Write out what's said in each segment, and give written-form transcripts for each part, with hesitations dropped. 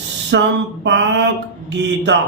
संपाक गीता।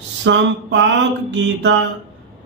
संपाक गीता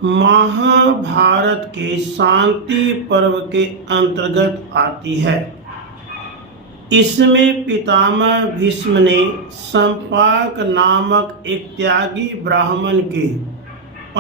महाभारत के शांति पर्व के अंतर्गत आती है। इसमें पितामह भीष्म ने संपाक नामक एक त्यागी ब्राह्मण के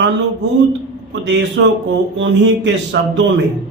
अनुभूत उपदेशों को उन्हीं के शब्दों में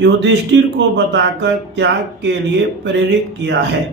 युधिष्ठिर को बताकर त्याग के लिए प्रेरित किया है।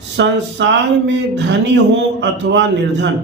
संसार में धनी हो अथवा निर्धन,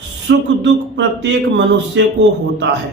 सुख दुख प्रत्येक मनुष्य को होता है।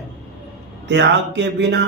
त्याग के बिना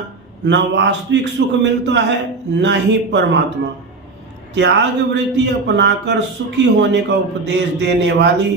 न वास्तविक सुख मिलता है न ही परमात्मा। त्याग वृत्ति अपनाकर सुखी होने का उपदेश देने वाली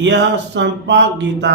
यह संपाक गीता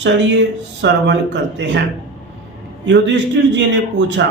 चलिए श्रवण करते हैं। युधिष्ठिर जी ने पूछा,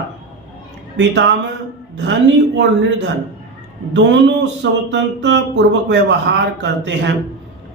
पितामह, धनी और निर्धन दोनों स्वतंत्रता पूर्वक व्यवहार करते हैं,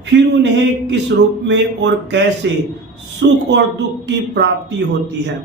फिर उन्हें किस रूप में और कैसे सुख और दुख की प्राप्ति होती है?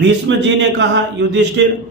भीष्म जी ने कहा, युधिष्ठिर,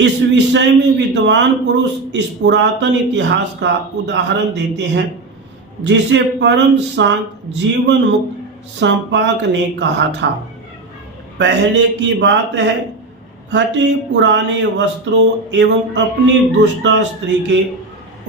इस विषय में विद्वान पुरुष इस पुरातन इतिहास का उदाहरण देते हैं, जिसे परम शांत जीवन मुक्त संपाक ने कहा था। पहले की बात है, फटे पुराने वस्त्रों एवं अपनी दुष्टा स्त्री के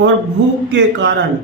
और भूख के कारण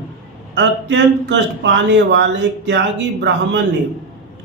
अत्यंत कष्ट पाने वाले एक त्यागी ब्राह्मण ने,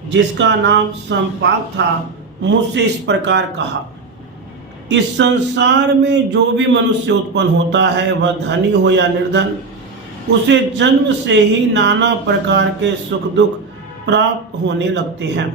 जिसका नाम संपाक था, मुझसे इस प्रकार कहा, इस संसार में जो भी मनुष्य उत्पन्न होता है, वह धनी हो या निर्धन, उसे जन्म से ही नाना प्रकार के सुख दुख प्राप्त होने लगते हैं।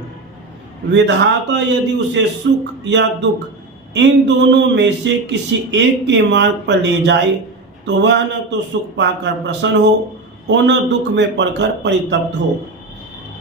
विधाता यदि उसे सुख या दुख इन दोनों में से किसी एक के मार्ग पर ले जाए, तो वह न तो सुख पाकर प्रसन्न हो और न दुख में पड़कर परितप्त हो।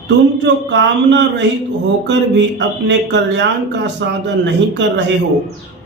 तुम जो कामना रहित होकर भी अपने कल्याण का साधन नहीं कर रहे हो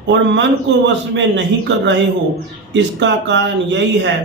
और मन को वश में नहीं कर रहे हो, इसका कारण यही है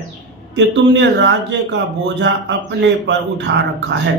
कि तुमने राज्य का बोझा अपने पर उठा रखा है।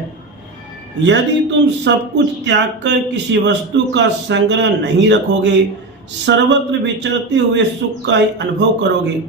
यदि तुम सब कुछ त्याग कर किसी वस्तु का संग्रह नहीं रखोगे, सर्वत्र विचरते हुए सुख का ही अनुभव करोगे,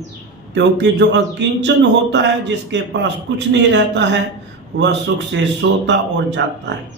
क्योंकि जो अकिंचन होता है, जिसके पास कुछ नहीं रहता है, वह सुख से सोता और जागता है।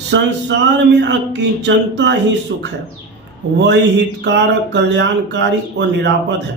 संसार में अकिंचनता ही सुख है, वही हितकारक, कल्याणकारी और निरापद है।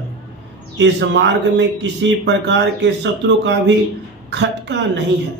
इस मार्ग में किसी प्रकार के शत्रु का भी खटका नहीं है।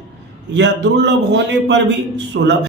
यह दुर्लभ होने पर भी सुलभ है।